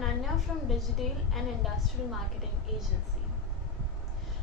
Ananya from Digitail, an industrial marketing agency.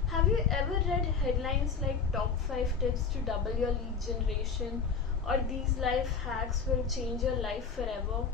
Have you ever read headlines like top 5 tips to double your lead generation or these life hacks will change your life forever?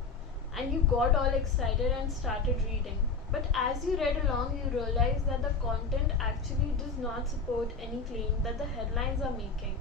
And you got all excited and started reading. But as you read along, you realized that the content actually does not support any claim that the headlines are making.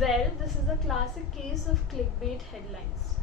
Well, this is a classic case of clickbait headlines.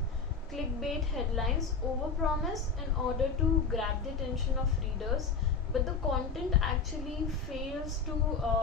Clickbait headlines overpromise in order to grab the attention of readers, but the content actually fails to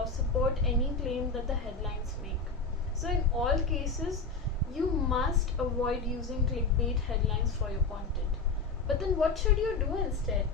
support any claim that the headlines make. So, in all cases, you must avoid using clickbait headlines for your content. But then, what should you do instead?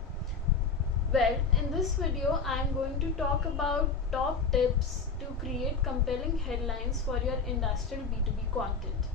Well, in this video, I am going to talk about top tips to create compelling headlines for your industrial B2B content.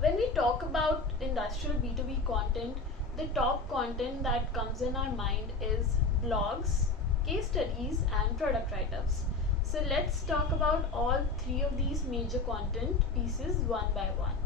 When we talk about industrial B2B content, the top content that comes in our mind is blogs, case studies, and product write-ups. So let's talk about all three of these major content pieces one by one.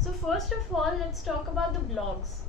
So first of all, let's talk about the blogs.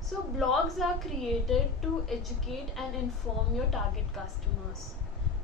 So blogs are created to educate and inform your target customers.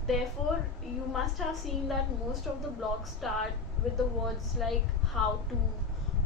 Therefore, you must have seen that most of the blogs start with the words like how to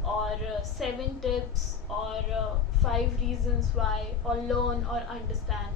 or 7 tips or 5 reasons why or learn or understand.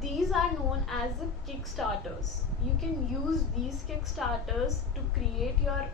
These are known as the Kickstarters. You can use these Kickstarters to create your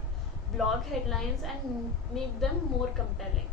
blog headlines and make them more compelling.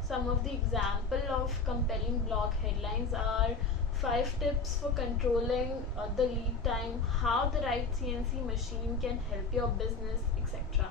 Some of the example of compelling blog headlines are 5 tips for controlling the lead time, how the right CNC machine can help your business, etc.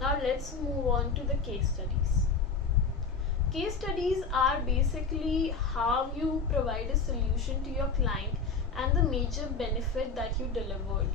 Now let's move on to the case studies. Case studies are basically how you provide a solution to your client and the major benefit that you delivered.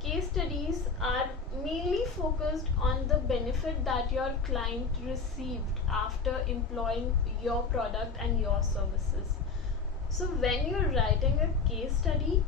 Case studies are mainly focused on the benefit that your client received after employing your product and your services. So when you're writing a case study,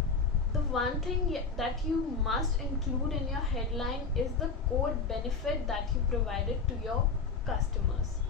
the one thing that you must include in your headline is the core benefit that you provided to your customers.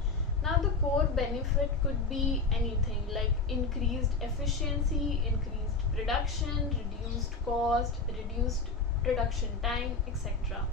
Now the core benefit could be anything like increased efficiency, increased production, reduced cost, reduced production time, etc.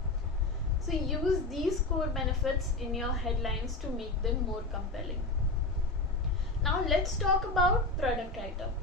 So use these core benefits in your headlines to make them more compelling. Now let's talk about product write-up.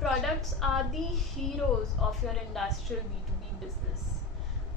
Products are the heroes of your industrial B2B business.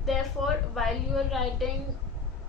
Therefore, while you are writing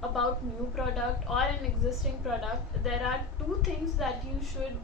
about new product or an existing product, there are 2 things that you should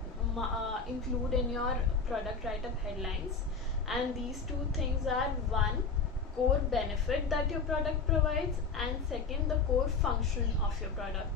include in your product write-up headlines, and these 2 things are: 1, core benefit that your product provides, and 2nd, the core function of your product.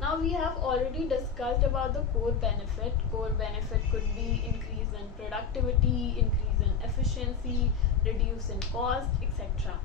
Now we have already discussed about the core benefit. Core benefit could be increase in productivity, increase in efficiency, reduce in cost, etc.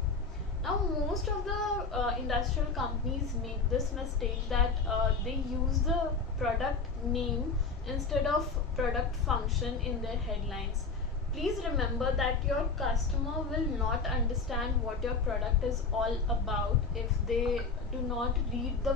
Now most of the industrial companies make this mistake that they use the product name instead of product function in their headlines. Please remember that your customer will not understand what your product is all about if they do not read the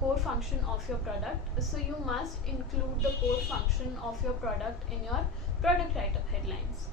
core function of your product. So you must include the core function of your product in your product write-up headlines.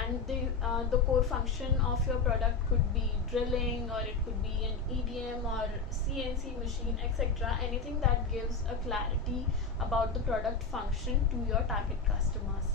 And the core function of your product could be drilling, or it could be an EDM or CNC machine, etc. Anything that gives a clarity about the product function to your target customers.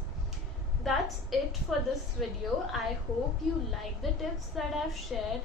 That's it for this video. I hope you like the tips that I've shared,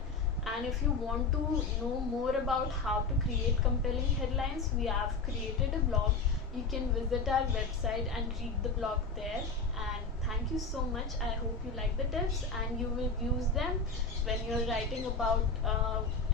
and if you want to know more about how to create compelling headlines, we have created a blog. You can visit our website and read the blog there. And thank you so much. I hope you like the tips and you will use them when you're writing about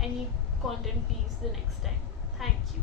any content piece the next time. Thank you.